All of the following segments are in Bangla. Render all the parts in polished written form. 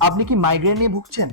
আপনি কি মাইগ্রেন নিয়ে ভুগছেন?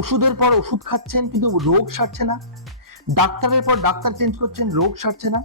ওষুধের পর ওষুধ খাচ্ছেন কিন্তু রোগ সারছে না, ডাক্তারের পর ডাক্তার চেঞ্জ করছেন, রোগ সারছে না।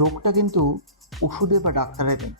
রোগটা কিন্তু ওষুধে বা ডাক্তারের নেই।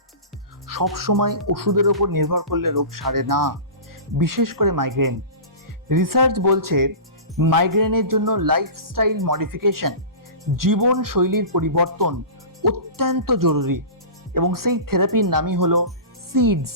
সব সময় ওষুধের ওপর নির্ভর করলে রোগ সারে না, বিশেষ করে মাইগ্রেন। রিসার্চ বলছে মাইগ্রেনের জন্য লাইফস্টাইল মডিফিকেশন, জীবনশৈলীর পরিবর্তন অত্যন্ত জরুরি, এবং সেই থেরাপির নামই হলো seeds,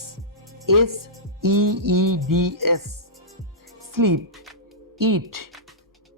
SEEDS। Sleep, eat,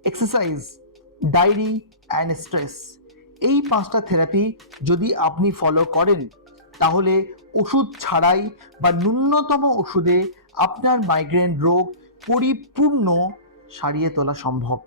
exercise, diary and stress, এই 5টা থেরাপি যদি আপনি ফলো করেন তাহলে ওষুধ ছাড়াই বা ন্যূনতম ওষুধে আপনার মাইগ্রেন রোগ পরিপূর্ণ সারিয়ে তোলা সম্ভব।